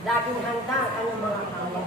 Laging handa ang kanyang mga kaya.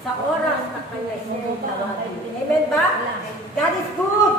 Sa oras na kanya siya tawagin. Amen ba? God is good.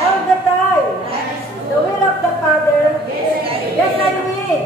All the time. The will of the Father. Yes, I will.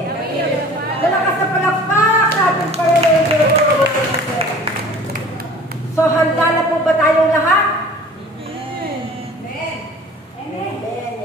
Malakas na palakpak sa ating Panginoon. So, handa na po ba tayong lahat? Amen. Amen.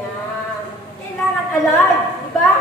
Yan. Kailangan alive. Diba?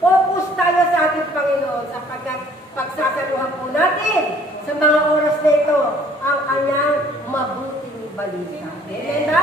Focus tayo sa ating Panginoon sapagkat pagsasaluhan po natin sa mga oras na ito ang kanyang mabuting balita. Amen ba?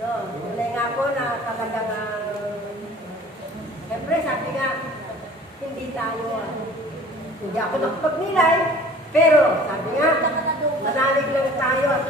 Wala nga po na talagang siyempre sabi nga hindi tayo hindi ako nakapagnilay pero sabi nga manalig lang tayo at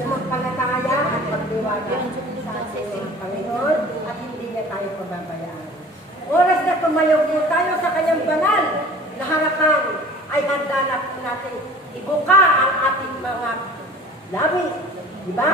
sumagpalataya at magdiwala sa ating Panginoon at hindi na tayo pababayaan. Oras na tumayo po tayo sa kanyang banal na harapan ay handa na po natin ibuka ang ating mga labi. Diba?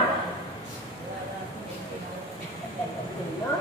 No?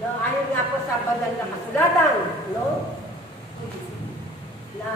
No, ayon nga po sa banal na kasulatan, no? Na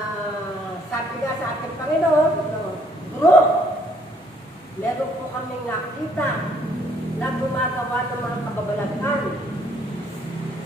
sabi nga sa ating Panginoon, no? Guro, meron po kaming nakita na gumagawa ng mga kababalaghan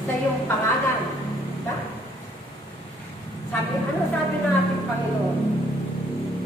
sa iyong pangalan. Diba? Ano sabi ng ating Panginoon?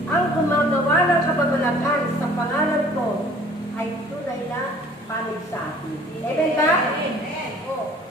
Ang gumagawa ng kababalaghan sa pangalan ko ay tunay na panig sa atin. Amen ba? Amen. Oh.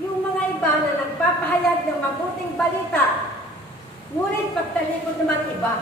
Yung mga iba na nagpapahayag ng mabuting balita, ngunit pagtalikod naman iba.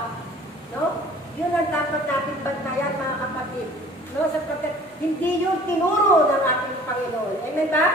No? Yun ang dapat natin bantayan, mga kapatid. No? Sapagkat hindi yun tinuro ng ating Panginoon. Amen ba?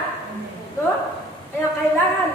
No? Kaya kailangan,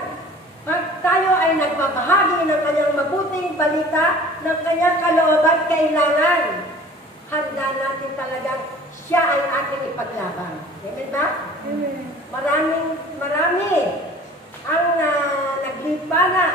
pag tayo ay nagbabahagi ng kanyang mabuting balita, ng kanyang kalooban, kailangan handa natin talagang siya ay ating ipaglaban. Amen ba? Marami ang naglipana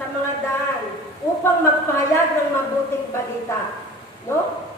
sa mga daan upang magpahayag ng mabuting balita. No?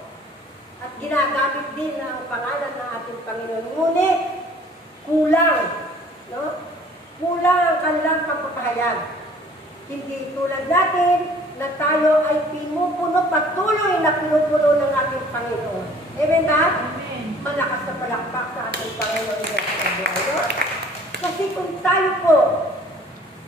At ginagamit din ang pangalan ng ating Panginoon. Ngunit, kulang. No? Kulang ang kanilang pagpapahayag. Hindi tulad natin na tayo ay pinupuno, patuloy na pinupuno ng ating Panginoon. Amen ba? Amen. Malakas na palakpak sa ating Panginoon. Kasi kung tayo po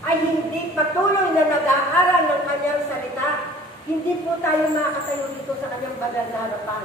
ay hindi patuloy na nag-aaral ng kanyang salita, hindi po tayo makatayo dito sa kanyang banal na harapan.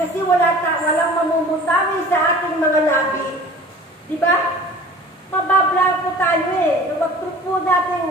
Kasi walang mamumutawi sa ating mga labi. Diba? Mababla po tayo eh. Wag po natin,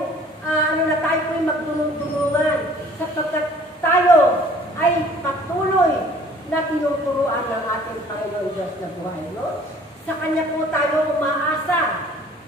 tayo po yung magtulong-tulungan. Sapagkat tayo ay patuloy na tinuturuan ng ating Panginoon Diyos na buhay. No? Sa Kanya po tayo umaasa.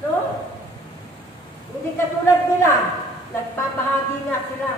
No? Hindi katulad nila. Nagbabahagi nga sila.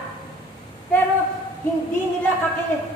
Pero hindi nila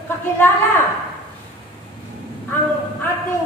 kakilala ang ating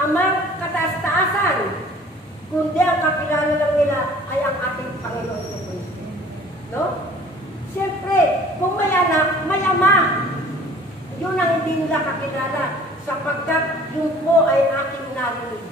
amang kataas-taasan, kundi ang kakilala lang nila ay ang ating Panginoon Jesucristo. No? Siyempre, kung may anak, may ama. Yun ang hindi nila kakilala sapagkat yun po ay aking narinig.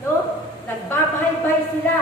No? Nagbabahay-bahay sila.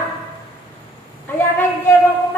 Kaya kahit ewan ko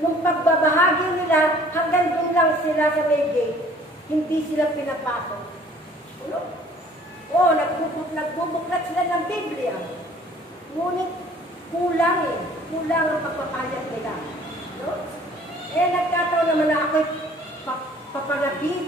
nung pagbabahagi nila, hanggang doon lang sila sa may gate. Hindi sila pinapasok. Ano? Oo, nagbubuklat sila ng Biblia. Ngunit kulang eh. Kulang ang pagpapayag nila. No? Eh, nagkataon naman na ako'y papanabit.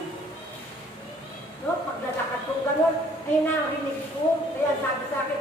No? Paglalakad ko gano'n, ay narinig ko. Kaya sabi sa akin,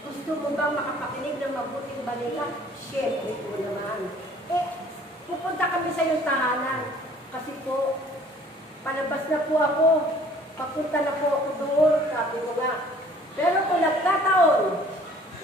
gusto mo bang makapakinig ng mabuting balita? Siyempre ko naman. Eh, pupunta kami sa iyong tahanan. Kasi po, palabas na po ako. Papunta na po ako doon. Sabi ko nga. Pero kung nagkataon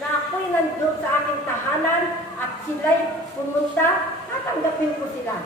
na ako'y nandun sa aking tahanan at sila'y pumunta, tatanggapin ko sila.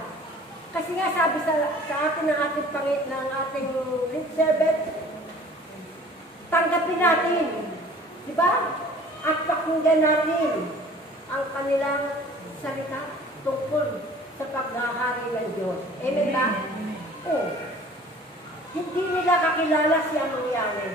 Kasi nga sabi sa atin ng ating pangit, ng ating lip servant, tanggapin natin. Diba? At pakinggan natin ang kanilang salita tungkol sa paghahari ng Diyos. Amen ba? Oo. Hindi nila kakilala siya mangyari.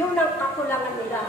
Yun ang kakulangan nila.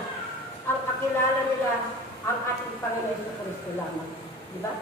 Ang kakilala nila ang ating Panginoon Jesucristo lamang. Di ba?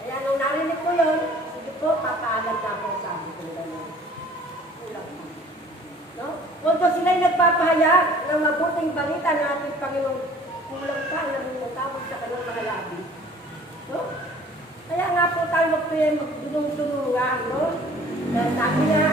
Kaya nung narinig ko yun, sige po, papaalam na ako, sabi ko gano'n. Kulang na. No? Although sila'y nagpapahayag ng mabuting balita ng ating Panginoon, kulang pa na minatawag sa kanyang mga labi. No? Kaya nga po tayo magdunong-dunungan, no? Dahil sabi niya,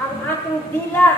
ang ating dila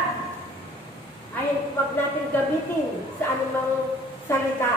ay huwag natin gamitin sa anumang salita.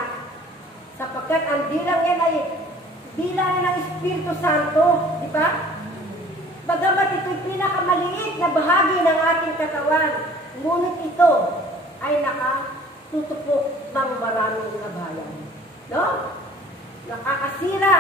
Sapagkat ang dilang yan ay dila ng Espiritu Santo, di ba? Bagamat ito'y pinakamaliit na bahagi ng ating katawan, ngunit ito ay nakatutupok ng maraming kabayan. No? Nakakasira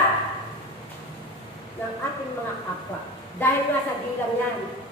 ng ating mga kapwa. Dahil nga sa dilang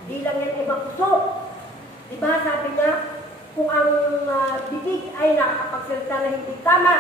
yan ay mapusok. Diba sabi niya, kung ang bibig ay nakakapagsalita na hindi tama,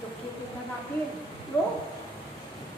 tukitin na natin. No?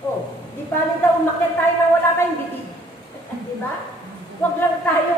Oh, di ba daw umakyat tayo na wala tayong bibig? Diba? Huwag lang tayo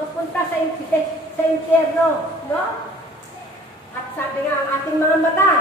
mapunta sa impyerno. No? At sabi nga, ang ating mga mata,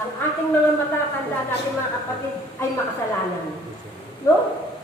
tanda natin mga kapatid, ay makasalanan. No?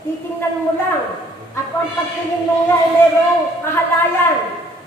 Titingnan mo lang. At kung ang pagtingin mo nga ay mayroong kahalayan,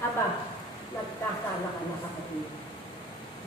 aba, nagkasala ka na kapatid.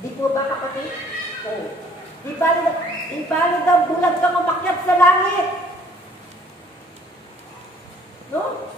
Di po ba kapatid? Oo. Di bali daw bulag kang umakyat sa langit. No?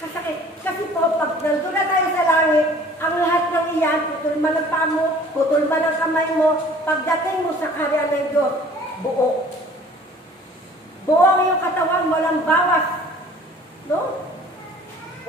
Kasakit. Kasi po, pag nandun na tayo sa langit, ang lahat ng iyan, putol man ang paa mo, putol man ang kamay mo, pagdating mo sa karya ng Diyos, buo. Buo ang iyong katawan, walang bawas. No?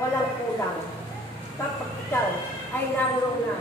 Walang kulang. Kapag ikaw ay naroon na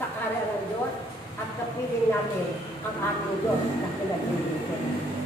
sa karya ng Diyos, at kapiling natin ang ating Diyos na pinag-ibig.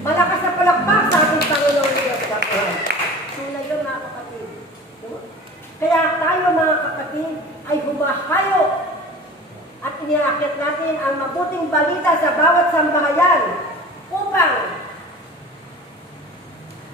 Malakas na palakpak sa ating Panginoon Diyos kapag. So na yun mga kapatid. No? Kaya tayo mga kapatid ay humahayo at iniakit natin ang mabuting balita sa bawat sambahayan upang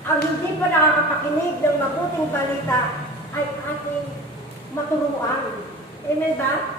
ang hindi pa nakakapakinig ng mabuting balita ay ating maturuan. Amen ba?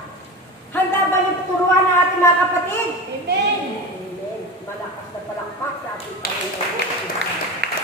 Handa ba yung turuan ng ating mga kapatid? Amen! Amen. Malakas na palakpak sa ating Panginoon.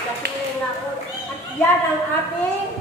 Kasi nga po, at yan ang ating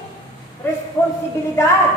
responsibilidad.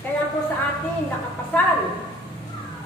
Kaya po sa atin, nakapasal.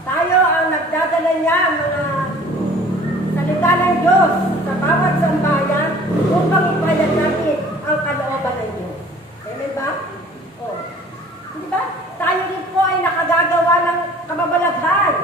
Tayo ang nagdadala niya mga salita ng Diyos sa bawat sambayan upang ipayag natin ang kalooban ng Diyos. Amen ba? O. Di ba? Tayo rin po ay nakagagawa ng kababalaghan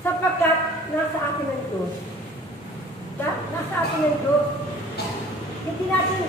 sapagkat nasa atin ang Diyos. Diba? Nasa atin ang Diyos. Hindi natin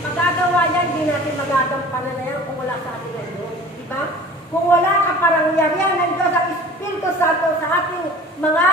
magagawa yan, hindi natin magagampanan na yan kung wala sa atin ang Diyos. Diba? Kung wala kaparangyarihan ng Diyos ang Espiritu Santo sa ating mga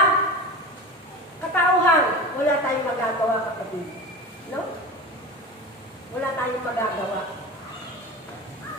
katauhan, wala tayong magagawa, kapatid. No? Wala tayong magagawa.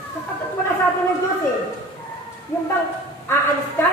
Sapagkat wala sa atin ng Diyos eh. Yung bang aalis ka,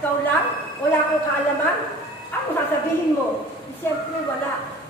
ikaw lang, wala kang kaalaman, ano sasabihin mo? Siyempre wala.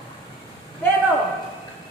Pero,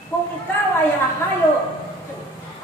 kung ikaw ay hahayo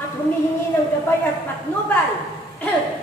at humihingi ng gabay at patnubay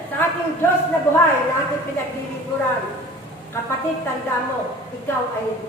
sa ating Diyos na buhay na ating pinaglilingkuran, kapatid, tanda mo, ikaw ay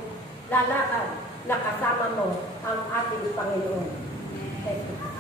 lalakad na kasama mo ang ating Panginoon.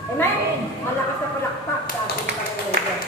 Amen? Malakas na palakpak sa ating Panginoon.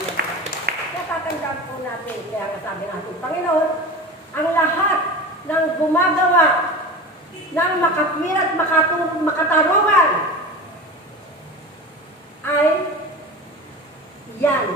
Kaya tatandaan po natin, kaya nga sabi natin, Panginoon, ang lahat ng gumagawa ng makatwir at makatarungan ay yan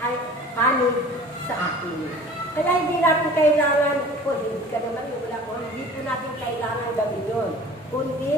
ay panig sa atin. Kaya hindi natin kailangan, hindi ka naman wala ko, hindi po natin kailangan gawin yun. Kundi,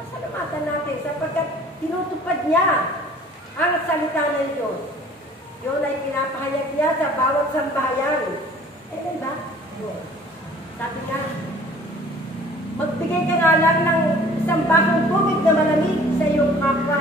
pasalamatan natin sapagkat tinutupad niya ang salita ng Diyos. Yun ay pinapahayag niya sa bawat sambahayan. Amen ba? Sabi nga, magbigay ka nga lang ng isang basong tubig na malamig sa iyong kapwa.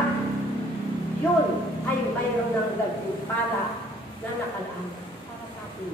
Yun ay mayroon ng gantimpala na nakalaan para sa atin.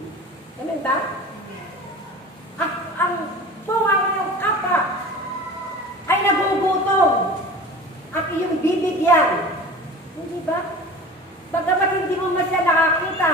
Amen ba? At kung ang iyong kapwa ay nagugutom at iyong bibigyan, hindi ba? Bagamat hindi mo masya nakakita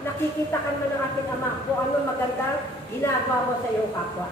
na makikita ka naman ng ating Ama kung ano maganda ginagawa mo sa iyong kapwa.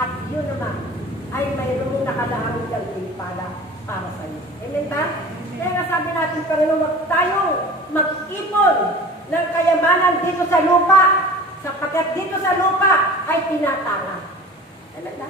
At yun naman ay mayroong nakalaang gantimpala para sa iyo. Amen ba? Kaya nga sabi natin, Panginoon, huwag tayong mag-ipon ng kayamanan dito sa lupa, sapagkat dito sa lupa ay tinatanga. Amen ba?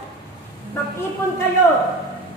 Mag-ipon kayo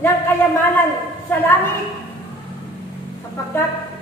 ng kayamanan sa langit, sapagkat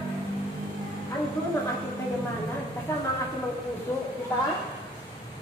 andun ang ating kayamanan, kasama ang ating mga puso, di ba?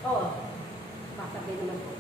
Oo, masabi naman po.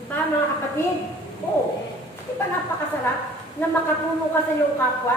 Di ba mga kapatid? Oo, di ba napakasarap na makatulong ka sa iyong kapwa?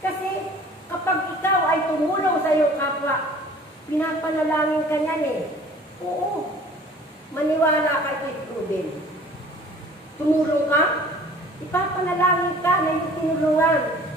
Kasi kapag ikaw ay tumulong sa iyong kapwa, pinapanalangin ka niyan eh. Oo, maniwala ka ito'y proven. Tumulong ka, ipapanalangin ka na hindi tinulungan.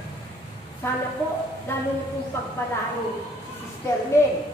Sana po, lalo nitong pagpalain si Sister May.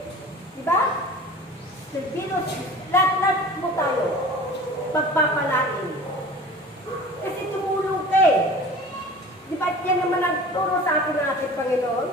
Diba? Sister Venus, lahat-lahat mo tayo, pagpapalain. Kasi tumulong ka eh. Diba, yan naman ang turo sa atin ng ating Panginoon?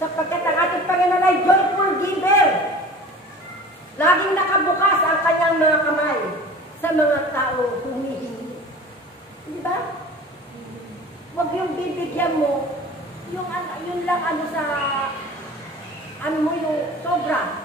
Sapagkat ang ating Panginoon ay joyful giver. Laging nakabukas ang kanyang mga kamay sa mga taong humihingi. Diba? Huwag yung bibigyan mo, yun lang ano sa, ano mo yung sobra.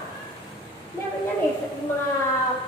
Meron yan eh, sa mga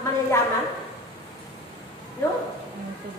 mayayaman. No?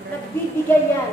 Nagbibigay yan.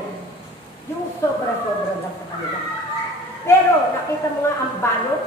Yung sobra-sobra lang sa kanila. Pero, nakita mo nga ang balot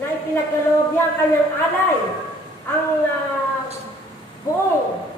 na ipinagkaloob niya ang kanyang alay, ang buong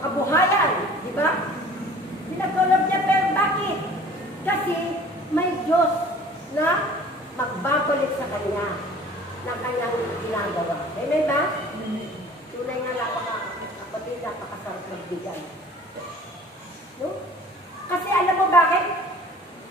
kabuhayan, di ba? Pinagkaloob niya, pero bakit? Kasi may Diyos na magbabalik sa kanya ng kanyang ginagawa. Amen ba? Tunay nga napakapatid, napakasarap magbigay. No? Kasi alam mo bakit?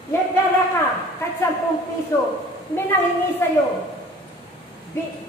May pera ka, kahit 10 piso, may nanghingi sa'yo.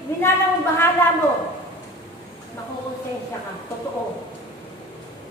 Binalang bahala mo. Makukonsensya ka, totoo.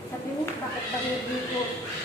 Sabi mo, bakit ba hindi ko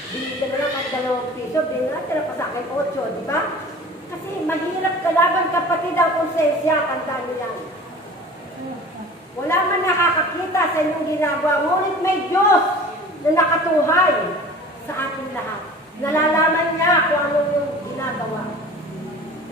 binigyan mo lang kahit 2 piso, binigyan pa sa akin 8, di ba? Kasi mahirap kalaban kapatid ang konsensya, tandaan niyo yan. Wala man nakakakita sa inyong ginagawa, ngunit may Diyos na nakatuhay sa ating lahat. Nalalaman niya kung ano yung ginagawa.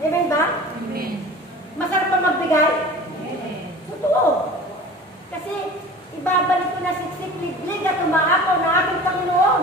Amen ba? Amen. Masarap pa magbigay? Amen. Totoo. Kasi ibabalik ko na siksik, liglig at umaapaw ng aking Panginoon.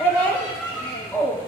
Amen? Oo.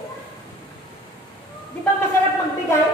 Di ba masarap magbigay?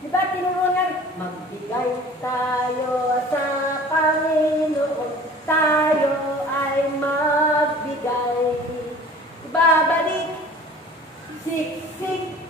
Di ba tinurunan? Magbigay tayo sa Panginoon, tayo ay magbigay. Ibabalik, siksik,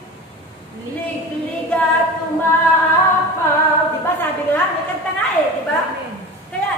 liglig at umaapaw. Di ba sabi nga, may kanta nga eh, di ba? Kaya,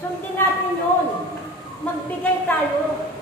sundin natin yun. Magbigay tayo.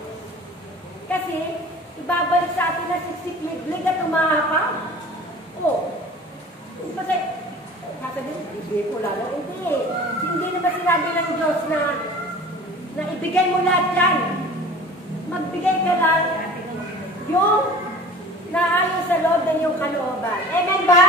Kasi, ibabalik sa atin na siksik, liglig at umahapaw. Oo. Hindi ba sasabihin, ibigay ko lalo? Hindi. Hindi na ba sinabi ng Diyos na ibigay mo lahat yan? Magbigay ka lang yung naayon sa loob ng iyong kalooban. Amen ba?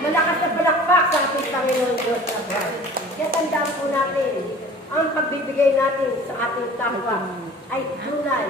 Malakas na balakpak sa ating Panginoon Diyos na buwan. Kaya tandaan po natin, ang pagbibigay natin sa ating kapwa ay tunay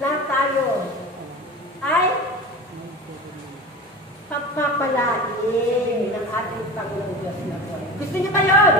na tayo ay pagpapalain ng ating Panginoon Diyos na buwan. Gusto niyo ba yun?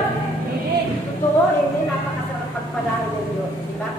Hindi. Totoo, hindi. Napakasarap pagpalain ng Diyos. Di ba?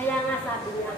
Kaya nga sabi niya,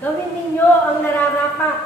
gawin ninyo ang nararapat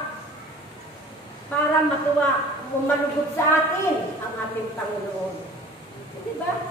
para matuwa o malugod sa atin ang ating Panginoon. Di ba?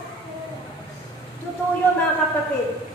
Totoo yun mga kapatid.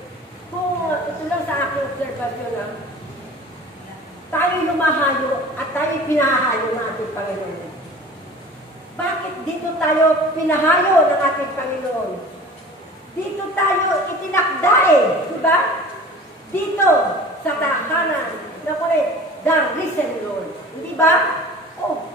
Kung ito lang sa aking observasyon, tayo lumahayo at tayo pinahayo ng ating Panginoon. Bakit dito tayo pinahayo ng ating Panginoon? Dito tayo itinakda eh, di ba? Dito, sa tahanan, na kulit, the risen Lord. Hindi ba? Oh,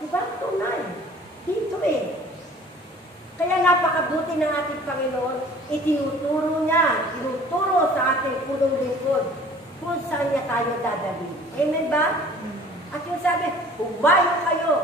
di ba? Tunay. Dito eh. Kaya napakabuti ng ating Panginoon, itinuturo niya, tinuturo sa ating punong lingkod kung saan niya tayo dadalhin. Amen ba? At yung sabi, humayo kayo.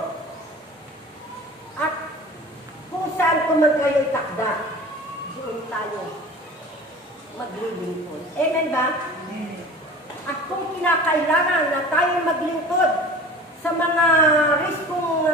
At kung saan ko man kayo itakda, doon tayo maglilingkod. Amen ba? At kung kinakailangan na tayo maglingkod sa mga riskong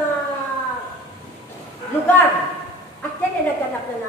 lugar, at yan ay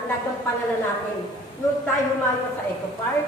nagampanan na natin. Nung tayo humayo sa Eco Park,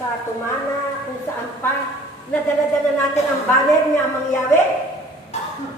sa Tumana, kung saan pa, nadala-dala natin ang banner niya ang mangyari.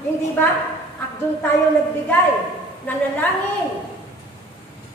Hindi ba? At doon tayo nagbigay, nanalangin,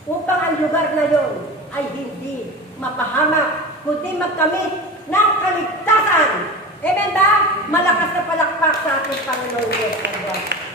upang ang lugar na yon ay hindi mapahamak, kundi magkamit ng kaligtasan. Amen ba? Malakas na palakpak sa ating Panginoon Diyos.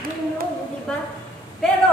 Yun yun, hindi ba? Pero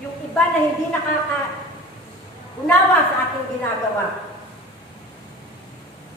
yung iba na hindi nakaka-unawa sa ating ginagawa,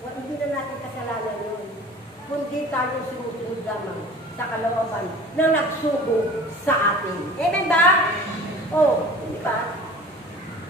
hindi na natin kasalanan yun. Kundi tayo sumusunod lamang sa kalooban na nagsugo sa atin. Amen ba? Oh, hindi ba?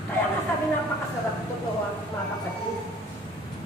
Kaya nga sabi napakasarap totoo ang mga kapatid.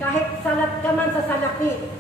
Kahit salat ka man sa salapit,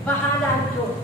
bahala ang Diyos.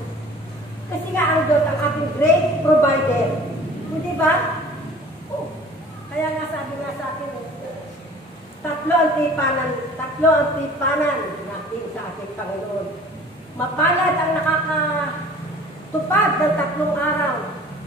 Kasi nga ang Diyos ang ating great provider. Hindi ba? Oh, kaya nga sabi nga sa atin, tatlo ang tipanan natin sa ating Panginoon. Mapalad ang nakakatupad ng 3 araw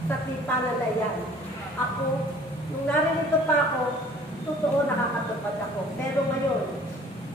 sa tipanan na yan. Ako, nung narinito pa ako, totoo nakakatupad ako. Pero ngayon,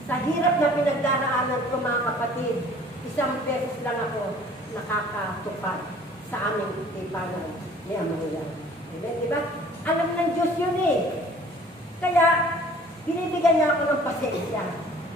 sa hirap na pinagdaraanan ko mga kapatid, 1 beses lang ako nakakatupad sa aming tipanan ni Amanuel. Diba? Alam ng Diyos yun eh. Kaya, binibigyan niya ako ng pasensya.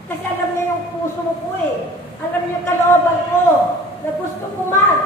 Kasi alam niya yung puso ko eh. Alam niya yung kalooban ko na gusto ko man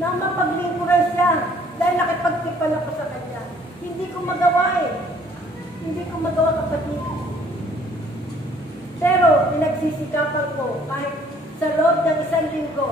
na mapaglingkuran siya dahil nakipagtipan ako sa kanya. Hindi ko magawa eh. Hindi ko magawa kapatid. Pero pinagsisikapan ko kahit sa loob ng 1 linggo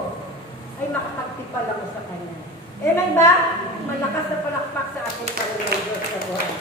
ay makapagtipan ako sa kanya. Amen ba? Malakas na palakpak sa ating Panginoon Diyos sa buhay.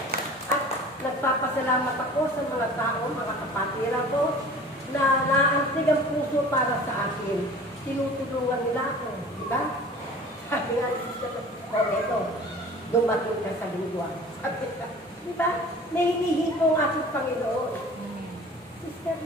At nagpapasalamat ako sa mga tao, mga kapatira ko, na naantig ang puso para sa akin. Tinutulungan nila ako. Diba? Sabi nga, sister, ito, dumating ka sa lingwa. Sabi ka, diba? Nahihihing ko ang ating Panginoon. Sister,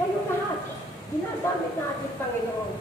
kayo lahat, ginagamit na ating Panginoon.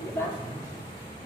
Diba?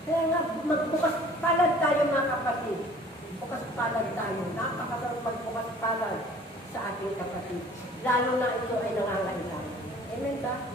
Kaya nga, magbukas palad tayo mga kapatid. Bukas palad tayo. Napakasarap magbukas palad sa ating kapatid. Lalo na ito ay nangangailangan. Amen ba?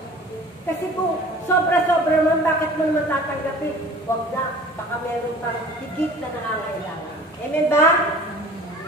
Kasi kung sobra-sobra man, bakit mo naman tatanggapin? Huwag na. Baka meron pang higit na nangangailangan. Amen ba?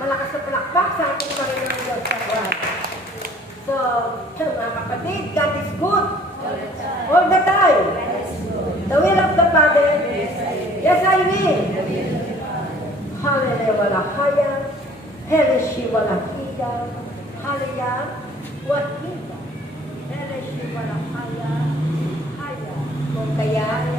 Malakas na palakpak sa ating Panginoon Diyos sa buhay. So, mga kapatid, God is good. All the time. The will of the Father. Yes, I will. Hallelujah, wala kaya. Helishi, wala higa. Hallelujah, what higa. Helishi, wala kaya. Haya. Kung kaya,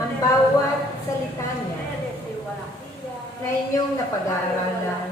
ang bawat salita niya na inyong napag-aaralan,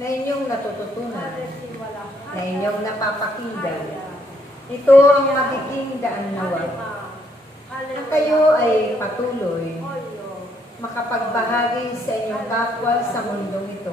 na inyong natututunan, na inyong napapakinggan, ito ang magiging daan nawa. Ang kayo ay patuloy makapagbahagi sa inyong kapwa sa mundong ito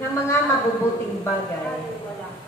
ng mga mabubuting bagay.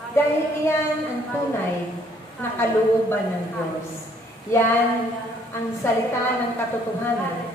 Dahil iyan ang tunay na kalooban ng Diyos. Yan ang salita ng katotohanan.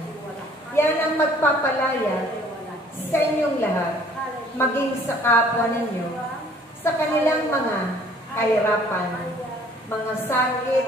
Yan ang magpapalaya sa inyong lahat, maging sa kapwa ninyo, sa kanilang mga kahirapan, mga sakit,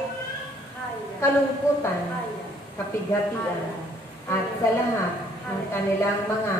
kalungkutan, kapighatian, at sa lahat ng kanilang mga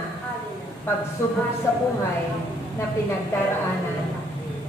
pagsubok sa buhay na pinagdaraanan.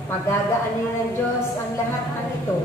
Pagagaanin ng Diyos ang lahat ng ito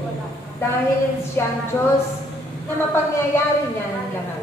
dahil siyang Diyos na mapangyayari niya ng lahat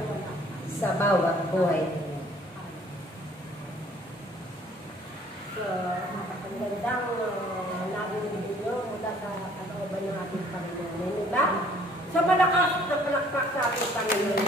sa bawat buhay. So, ang gandang narinig nyo mula sa kalooban ng ating Panginoon. Diba? So, malakas na palakpak sa ating Panginoon.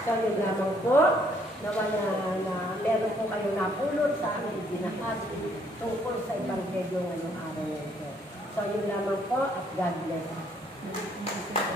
So, yun lamang po, nawa na meron po kayo napulot sa aming binahagi tungkol sa Ebanghelyo ngayong araw na ito. So, yun lamang po at God bless us.